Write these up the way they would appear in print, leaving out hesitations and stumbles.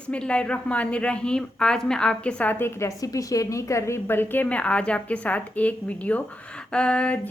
बिस्मिल्लाहिर्रहमानिर्रहीम। आज मैं आपके साथ एक रेसिपी शेयर नहीं कर रही, बल्कि मैं आज आपके साथ एक वीडियो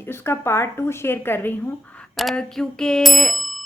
उसका पार्ट 2 शेयर कर रही हूँ, क्योंकि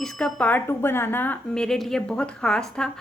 इसका पार्ट 2 बनाना मेरे लिए बहुत ख़ास था।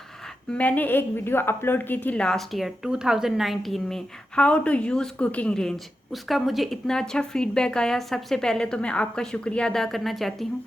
मैंने एक वीडियो अपलोड की थी लास्ट ईयर 2019 में, how to use cooking range. उसका मुझे इतना अच्छा फीडबैक आया। सबसे पहले तो मैं आपका शुक्रिया अदा करना चाहती हूँ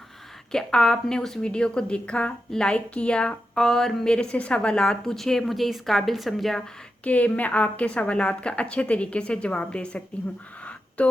कि आपने उस वीडियो को देखा, लाइक किया और मेरे से सवालात पूछे, मुझे इस काबिल समझा कि मैं आपके सवालात का अच्छे तरीके से जवाब दे सकती हूँ। तो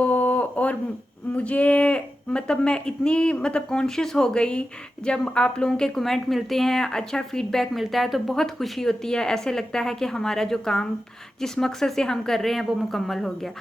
और मुझे मैं इतनी कॉन्शियस हो गई, जब आप लोगों के कमेंट मिलते हैं, अच्छा फीडबैक मिलता है तो बहुत खुशी होती है। ऐसे लगता है कि हमारा जो काम जिस मकसद से हम कर रहे हैं वो मुकम्मल हो गया।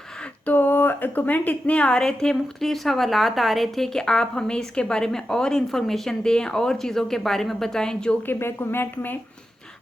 तो कमेंट इतने आ रहे थे, मुख्तलिफ सवालात आ रहे थे कि आप हमें इसके बारे में और इन्फॉर्मेशन दें और चीज़ों के बारे में बताएं, जो कि मैं कमेंट में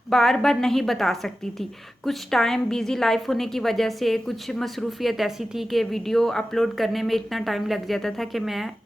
बार बार नहीं बता सकती थी। कुछ टाइम बिज़ी लाइफ होने की वजह से, कुछ मसरूफियत ऐसी थी कि वीडियो अपलोड करने में इतना टाइम लग जाता था कि मैं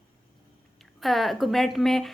कमेंट में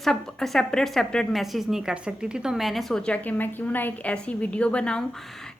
सब सेपरेट सेपरेट मैसेज नहीं कर सकती थी। तो मैंने सोचा कि मैं क्यों ना एक ऐसी वीडियो बनाऊं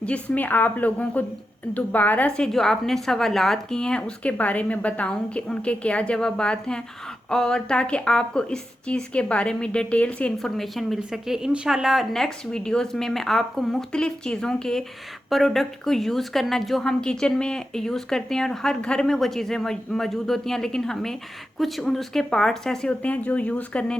जिसमें आप लोगों को दोबारा से जो आपने सवालात किए हैं उसके बारे में बताऊं कि उनके क्या जवाबात हैं, और ताकि आपको इस चीज़ के बारे में डिटेल से इंफॉर्मेशन मिल सके। इंशाल्लाह नेक्स्ट वीडियोस में मैं आपको मुख्तलिफ़ चीज़ों के प्रोडक्ट को यूज़ करना, जो हम किचन में यूज़ करते हैं और हर घर में वो चीज़ें मौजूद होती हैं, लेकिन हमें कुछ उसके पार्ट्स ऐसे होते हैं जो यूज़ करने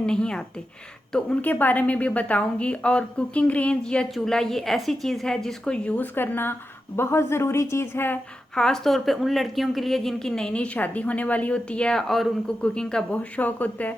नहीं आते, तो उनके बारे में भी बताऊंगी। और कुकिंग रेंज या चूल्हा ये ऐसी चीज़ है जिसको यूज़ करना बहुत ज़रूरी चीज़ है, ख़ास तौर पे उन लड़कियों के लिए जिनकी नई नई शादी होने वाली होती है और उनको कुकिंग का बहुत शौक़ होता है।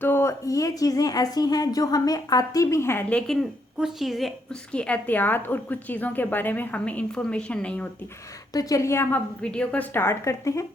तो ये चीज़ें ऐसी हैं जो हमें आती भी हैं, लेकिन कुछ चीज़ें उसकी एहतियात और कुछ चीज़ों के बारे में हमें इंफॉर्मेशन नहीं होती। तो चलिए हम अब वीडियो का स्टार्ट करते हैं।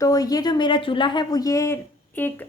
तो ये जो मेरा चूल्हा है वो ये एक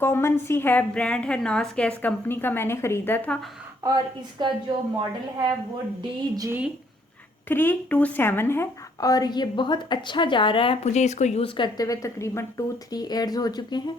कॉमन सी है, ब्रांड है, नास गैस कंपनी का मैंने ख़रीदा था, और इसका जो मॉडल है वो DG327 है, और ये बहुत अच्छा जा रहा है। मुझे इसको यूज़ करते हुए तकरीबन 2-3 ईयर्स हो चुके हैं।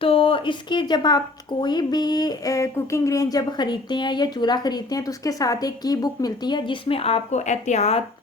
तो इसके जब आप कोई भी कुकिंग रेंज जब ख़रीदते हैं या चूल्हा ख़रीदते हैं तो उसके साथ एक की बुक मिलती है जिसमें आपको एहतियात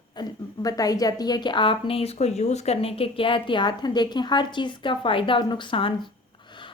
बताई जाती है कि आपने इसको यूज़ करने के क्या एहतियात हैं। देखें, हर चीज़ का फ़ायदा और नुकसान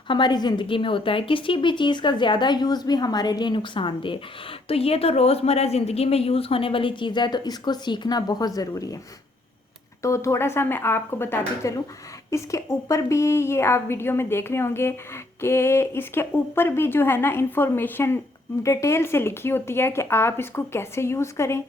हमारी ज़िंदगी में होता है। किसी भी चीज़ का ज़्यादा यूज़ भी हमारे लिए नुकसानदेह। तो ये तो रोज़मर्रा ज़िंदगी में यूज़ होने वाली चीज़ है, तो इसको सीखना बहुत ज़रूरी है। तो थोड़ा सा मैं आपको बताती चलूँ, इसके ऊपर भी, ये आप वीडियो में देख रहे होंगे कि इसके ऊपर भी जो है ना इंफॉर्मेशन डिटेल से लिखी होती है कि आप इसको कैसे यूज़ करें,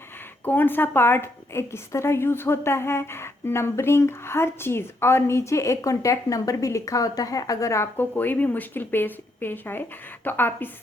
कौन सा पार्ट किस तरह यूज़ होता है, नंबरिंग, हर चीज़। और नीचे एक कॉन्टैक्ट नंबर भी लिखा होता है, अगर आपको कोई भी मुश्किल पेश आए तो आप इस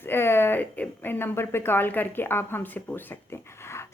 नंबर पे कॉल करके आप हमसे पूछ सकते हैं।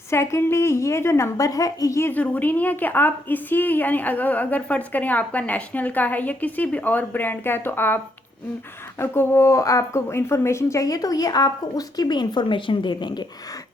सेकेंडली, ये जो नंबर है ये ज़रूरी नहीं है कि आप इसी, यानी अगर फ़र्ज़ करें आपका नेशनल का है या किसी भी और ब्रांड का है, तो आप को वो आपको इन्फॉर्मेशन चाहिए तो ये आपको उसकी भी इंफॉर्मेशन दे देंगे।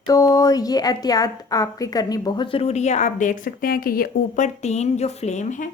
तो ये एहतियात आपकी करनी बहुत ज़रूरी है। आप देख सकते हैं कि ये ऊपर 3 जो फ्लेम है,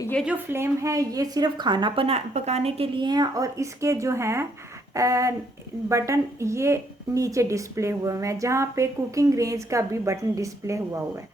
ये जो फ्लेम है ये सिर्फ खाना पकाने के लिए हैं, और इसके जो हैं बटन ये नीचे डिस्प्ले हुए हैं, जहाँ पे कुकिंग रेंज का भी बटन डिस्प्ले हुआ है।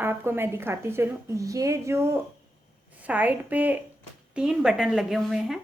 आपको मैं दिखाती चलूँ, ये जो साइड पे 3 बटन लगे हुए हैं,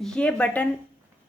ये बटन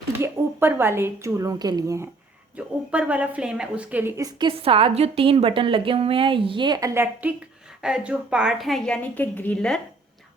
ये ऊपर वाले चूल्हों के लिए हैं, जो ऊपर वाला फ्लेम है उसके लिए। इसके साथ जो 3 बटन लगे हुए हैं ये इलेक्ट्रिक जो पार्ट हैं, यानी कि ग्रिलर,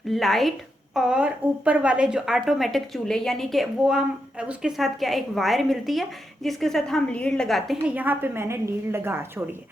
लाइट, और ऊपर वाले जो ऑटोमेटिक चूल्हे, यानी कि वो हम उसके साथ क्या एक वायर मिलती है जिसके साथ हम लीड लगाते हैं। यहाँ पे मैंने लीड लगा छोड़ी है,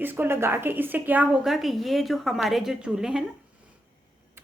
इसको लगा के इससे क्या होगा कि ये जो हमारे जो चूल्हे हैं ना,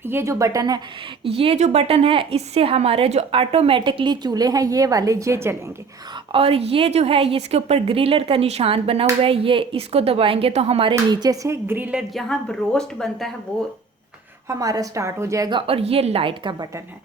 ये जो बटन है इससे हमारे जो ऑटोमेटिकली चूल्हे हैं ये वाले ये चलेंगे। और ये जो है इसके ऊपर ग्रिलर का निशान बना हुआ है, ये इसको दबाएंगे तो हमारे नीचे से ग्रिलर जहाँ रोस्ट बनता है वो हमारा स्टार्ट हो जाएगा। और ये लाइट का बटन है।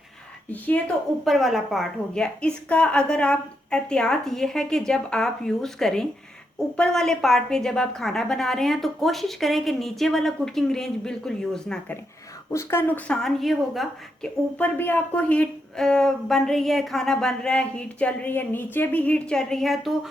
ये तो ऊपर वाला पार्ट हो गया। इसका अगर आप एहतियात ये है कि जब आप यूज़ करें ऊपर वाले पार्ट पे, जब आप खाना बना रहे हैं तो कोशिश करें कि नीचे वाला कुकिंग रेंज बिल्कुल यूज़ ना करें। उसका नुकसान ये होगा कि ऊपर भी आपको हीट बन रही है, खाना बन रहा है, हीट चल रही है, नीचे भी हीट चल रही है, तो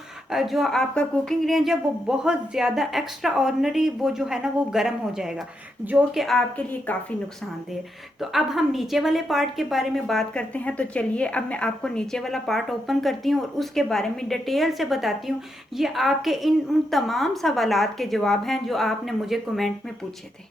जो आपका कुकिंग रेंज है वो बहुत ज़्यादा एक्स्ट्रा ऑर्डिनरी वो जो है ना वो गर्म हो जाएगा, जो कि आपके लिए काफ़ी नुकसानदेह है। तो अब हम नीचे वाले पार्ट के बारे में बात करते हैं। तो चलिए अब मैं आपको नीचे वाला पार्ट ओपन करती हूँ और उसके बारे में डिटेल से बताती हूँ। ये आपके इन उन तमाम सवालात के जवाब हैं जो आपने मुझे कमेंट में पूछे थे।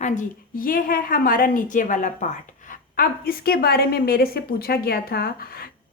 हाँ जी, ये है हमारा नीचे वाला पार्ट। अब इसके बारे में मेरे से पूछा गया था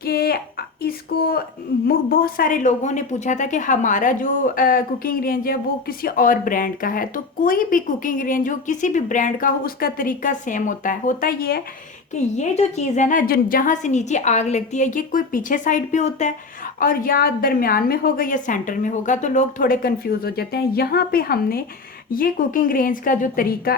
कि इसको बहुत सारे लोगों ने पूछा था कि हमारा जो कुकिंग रेंज है वो किसी और ब्रांड का है। तो कोई भी कुकिंग रेंज हो, किसी भी ब्रांड का हो, उसका तरीका सेम होता है। होता ये है कि ये जो चीज़ है ना, जो जहाँ से नीचे आग लगती है, ये कोई पीछे साइड पे होता है और या दरमियान में होगा या सेंटर में होगा, तो लोग थोड़े कंफ्यूज हो जाते हैं। यहाँ पे हमने ये कुकिंग रेंज का जो तरीका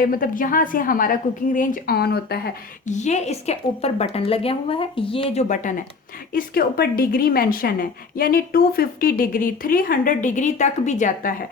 मतलब यहाँ से हमारा कुकिंग रेंज ऑन होता है। ये इसके ऊपर बटन लगे हुआ है, ये जो बटन है इसके ऊपर डिग्री मेंशन है, यानी 250 डिग्री 300 डिग्री तक भी जाता है।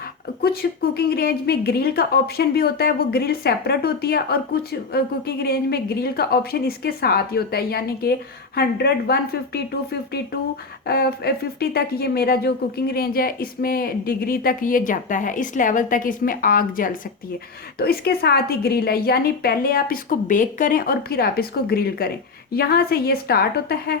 कुछ कुकिंग रेंज में ग्रिल का ऑप्शन भी होता है, वो ग्रिल सेपरेट होती है, और कुछ कुकिंग रेंज में ग्रिल का ऑप्शन इसके साथ ही होता है, यानी कि 100 150 250 250 तक ये मेरा जो कुकिंग रेंज है इसमें डिग्री तक ये जाता है, इस लेवल तक इसमें आग जल सकती है। तो इसके साथ ही ग्रिल है, यानी पहले आप इसको बेक करें और फिर आप इसको ग्रिल करें। यहाँ से ये स्टार्ट होता है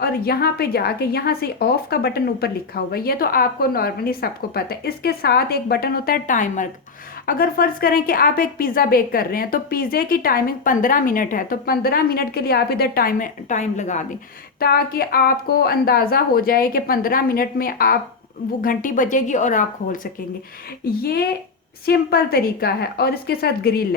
और यहाँ पे जाके यहाँ से ऑफ का बटन ऊपर लिखा हुआ है, ये तो आपको नॉर्मली सबको पता है। इसके साथ एक बटन होता है टाइमर का। अगर फर्ज करें कि आप एक पिज़्ज़ा बेक कर रहे हैं तो पिज़्ज़े की टाइमिंग 15 मिनट है, तो 15 मिनट के लिए आप इधर टाइम लगा दें, ताकि आपको अंदाज़ा हो जाए कि 15 मिनट में आप वो घंटी बजेगी और आप खोल सकेंगे। ये सिंपल तरीका है और इसके साथ ग्रिल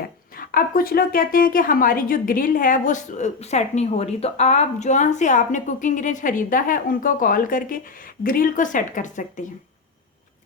है। अब कुछ लोग कहते हैं कि हमारी जो ग्रिल है वो सेट नहीं हो रही, तो आप जहाँ से आपने कुकिंग रेंज खरीदा है उनको कॉल करके ग्रिल को सेट कर सकते हैं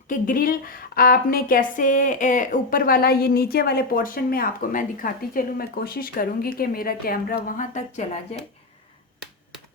कि ग्रिल आपने कैसे ऊपर वाला ये नीचे वाले पोर्शन में आपको मैं दिखाती चलूँ। मैं कोशिश करूँगी कि मेरा कैमरा वहाँ तक चला जाए।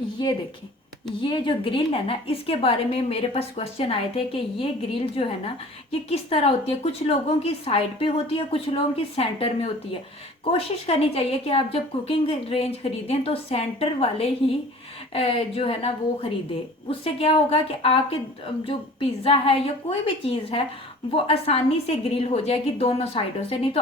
ये देखें, ये जो ग्रिल है ना, इसके बारे में मेरे पास क्वेश्चन आए थे कि ये ग्रिल जो है ना ये किस तरह होती है। कुछ लोगों की साइड पे होती है, कुछ लोगों की सेंटर में होती है। कोशिश करनी चाहिए कि आप जब कुकिंग रेंज खरीदें तो सेंटर वाले ही जो है ना वो खरीदें। उससे क्या होगा कि आपके जो पिज़्ज़ा है या कोई भी चीज़ है वो आसानी से ग्रिल हो जाएगी दोनों साइडों से, नहीं तो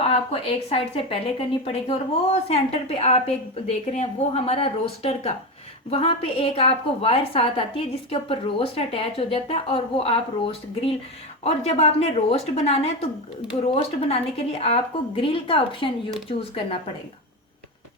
आपको एक साइड से पहले करनी पड़ेगी। और वो सेंटर पे आप एक देख रहे हैं वो हमारा रोस्टर का, वहाँ पे एक आपको वायर साथ आती है जिसके ऊपर रोस्ट अटैच हो जाता है और वो आप रोस्ट ग्रिल। और जब आपने रोस्ट बनाना है तो रोस्ट बनाने के लिए आपको ग्रिल का ऑप्शन चूज करना पड़ेगा।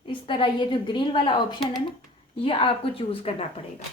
इस तरह ये जो ग्रिल वाला ऑप्शन है ना ये आपको चूज करना पड़ेगा।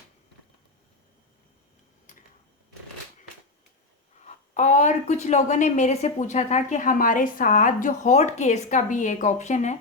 और कुछ लोगों ने मेरे से पूछा था कि हमारे साथ जो हॉट केस का भी एक ऑप्शन है,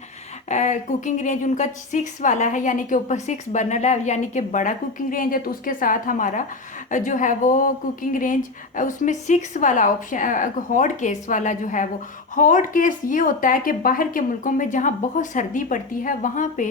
कुकिंग रेंज उनका 6 वाला है, यानी कि ऊपर 6 बर्नर है, यानी कि बड़ा कुकिंग रेंज है, तो उसके साथ हमारा जो है वो कुकिंग रेंज उसमें 6 वाला ऑप्शन हॉट केस वाला जो है वो हॉट केस ये होता है कि बाहर के मुल्कों में जहाँ बहुत सर्दी पड़ती है वहाँ पे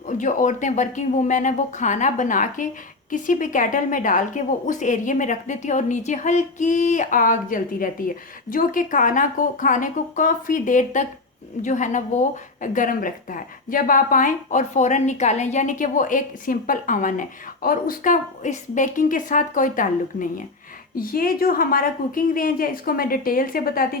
जो औरतें वर्किंग वूमेन है वो खाना बना के किसी भी कैटल में डाल के वो उस एरिया में रख देती है और नीचे हल्की आग जलती रहती है, जो कि खाने को काफ़ी देर तक जो है ना वो गर्म रखता है। जब आप आएँ और फ़ौरन निकालें, यानी कि वो एक सिंपल अवन है और उसका इस बेकिंग के साथ कोई ताल्लुक नहीं है। ये जो हमारा कुकिंग रेंज है इसको मैं डिटेल से बताती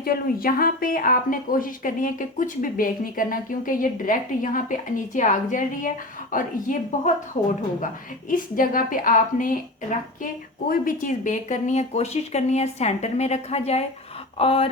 चलूँ। यहाँ पे आपने कोशिश करनी है कि कुछ भी बेक नहीं करना, क्योंकि ये डायरेक्ट यहाँ पे नीचे आग जल रही है और ये बहुत हॉट होगा। इस जगह पे आपने रख के कोई भी चीज़ बेक करनी है, कोशिश करनी है सेंटर में रखा जाए और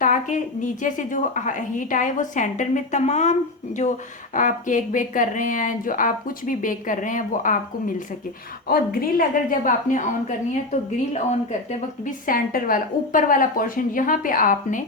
ताकि नीचे से जो हीट आए वो सेंटर में तमाम जो आप केक बेक कर रहे हैं, जो आप कुछ भी बेक कर रहे हैं वो आपको मिल सके। और ग्रिल अगर जब आपने ऑन करनी है तो ग्रिल ऑन करते वक्त भी सेंटर वाला ऊपर वाला पोर्शन यहाँ पे आपने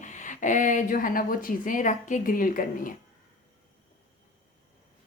जो है ना वो चीज़ें रख के ग्रिल करनी है।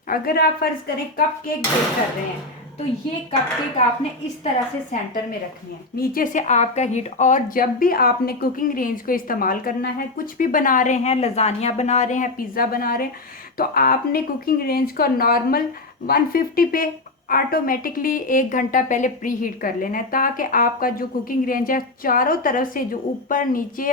अगर आप फर्ज करें कप केक बेक कर रहे हैं तो ये कप केक आपने इस तरह से सेंटर में रखनी है, नीचे से आपका हीट। और जब भी आपने कुकिंग रेंज को इस्तेमाल करना है, कुछ भी बना रहे हैं, लजानिया बना रहे हैं, पिज़्ज़ा बना रहे हैं, तो आपने कुकिंग रेंज को नॉर्मल 150 पे ऑटोमेटिकली 1 घंटा पहले प्री हीट कर लेना है, ताकि आपका जो कुकिंग रेंज है चारों तरफ से जो ऊपर नीचे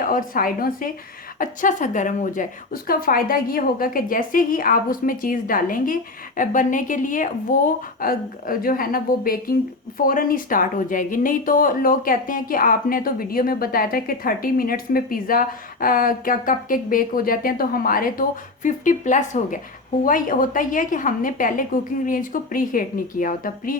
और साइडों से अच्छा सा गर्म हो जाए। उसका फ़ायदा ये होगा कि जैसे ही आप उसमें चीज़ डालेंगे बनने के लिए, वो जो है ना वो बेकिंग फ़ौरन ही स्टार्ट हो जाएगी। नहीं तो लोग कहते हैं कि आपने तो वीडियो में बताया था कि 30 मिनट्स में पिज़्ज़ा क्या कपकेक बेक हो जाते हैं, तो हमारे तो 50+ हो गए। होता ये है कि हमने पहले कुकिंग रेंज को प्री हीट नहीं किया होता। प्री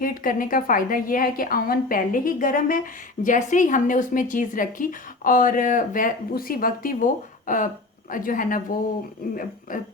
हीट करने का फ़ायदा ये है कि अवन पहले ही गर्म है, जैसे ही हमने उसमें चीज़ रखी और वह उसी वक्त ही वो जो है ना वो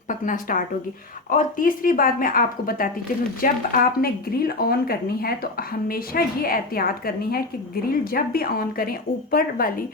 पकना स्टार्ट होगी। और तीसरी बात मैं आपको बताती चलूँ, जब आपने ग्रिल ऑन करनी है तो हमेशा ये एहतियात करनी है कि ग्रिल जब भी ऑन करें ऊपर वाली,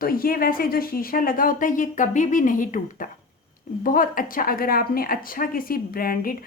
तो ये वैसे जो शीशा लगा होता है ये कभी भी नहीं टूटता। बहुत अच्छा, अगर आपने अच्छा किसी ब्रांडेड,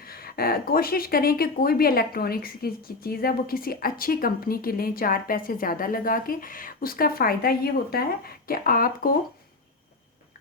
कोशिश करें कि कोई भी इलेक्ट्रॉनिक्स की चीज़ है वो किसी अच्छी कंपनी की लें, 4 पैसे ज़्यादा लगा के। उसका फ़ायदा ये होता है कि आपको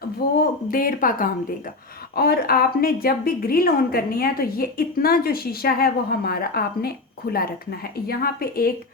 वो देर पा काम देगा। और आपने जब भी ग्रिल ऑन करनी है तो ये इतना जो शीशा है वो हमारा आपने खुला रखना है। यहाँ पे एक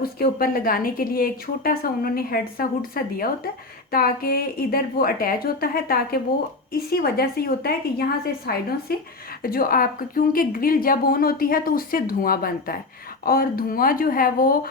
उसके ऊपर लगाने के लिए एक छोटा सा उन्होंने हेड सा हुड सा दिया होता है, ताकि इधर वो अटैच होता है, ताकि वो इसी वजह से ही होता है कि यहाँ से साइडों से जो आपका, क्योंकि ग्रिल जब ऑन होती है तो उससे धुआं बनता है, और धुआं जो है वो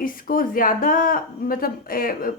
इसको ज़्यादा मतलब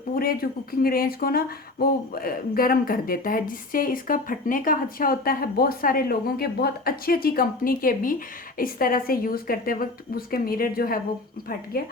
पूरे जो कुकिंग रेंज को ना वो गर्म कर देता है, जिससे इसका फटने का खदशा होता है। बहुत सारे लोगों के, बहुत अच्छी अच्छी कंपनी के भी इस तरह से यूज़ करते वक्त उसके मिरर जो है वो फट गया।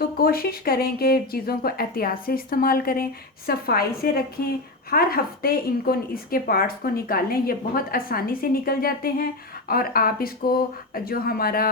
तो कोशिश करें कि चीज़ों को एहतियात से इस्तेमाल करें, सफाई से रखें, हर हफ्ते इनको, इसके पार्ट्स को निकालें। ये बहुत आसानी से निकल जाते हैं। और आप इसको, जो हमारा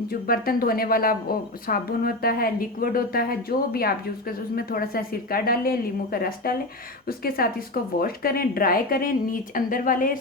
जो बर्तन धोने वाला वो साबुन होता है, लिक्विड होता है, जो भी आप यूज़ करते हैं, उसमें थोड़ा सा सिरका डालें, नींबू का रस डालें, उसके साथ इसको वॉश करें, ड्राई करें, नीचे अंदर वाले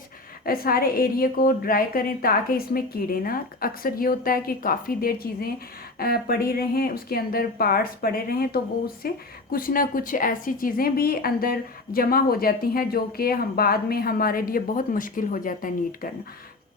सारे एरिया को ड्राई करें, ताकि इसमें कीड़े ना, अक्सर ये होता है कि काफ़ी देर चीज़ें पड़ी रहें, उसके अंदर पार्ट्स पड़े रहें, तो वो उससे कुछ ना कुछ ऐसी चीज़ें भी अंदर जमा हो जाती हैं जो कि हम बाद में हमारे लिए बहुत मुश्किल हो जाता है नीट करना।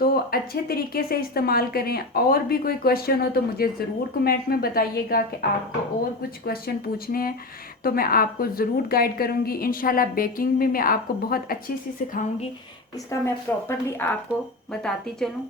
तो अच्छे तरीके से इस्तेमाल करें। और भी कोई क्वेश्चन हो तो मुझे ज़रूर कमेंट में बताइएगा कि आपको और कुछ क्वेश्चन पूछने हैं, तो मैं आपको ज़रूर गाइड करूँगी। इंशाल्लाह बेकिंग भी मैं आपको बहुत अच्छी सी सिखाऊंगी। इसका मैं प्रॉपरली आपको बताती चलूँ।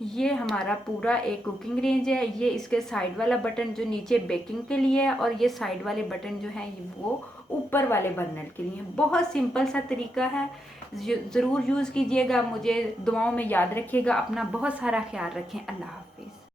ये हमारा पूरा एक कुकिंग रेंज है। ये इसके साइड वाला बटन जो नीचे बेकिंग के लिए है, और ये साइड वाले बटन जो हैं वो ऊपर वाले बर्नर के लिए। बहुत सिंपल सा तरीका है, ज़रूर यूज़ कीजिएगा। मुझे दुआओं में याद रखिएगा। अपना बहुत सारा ख्याल रखें। अल्लाह हाफिज़।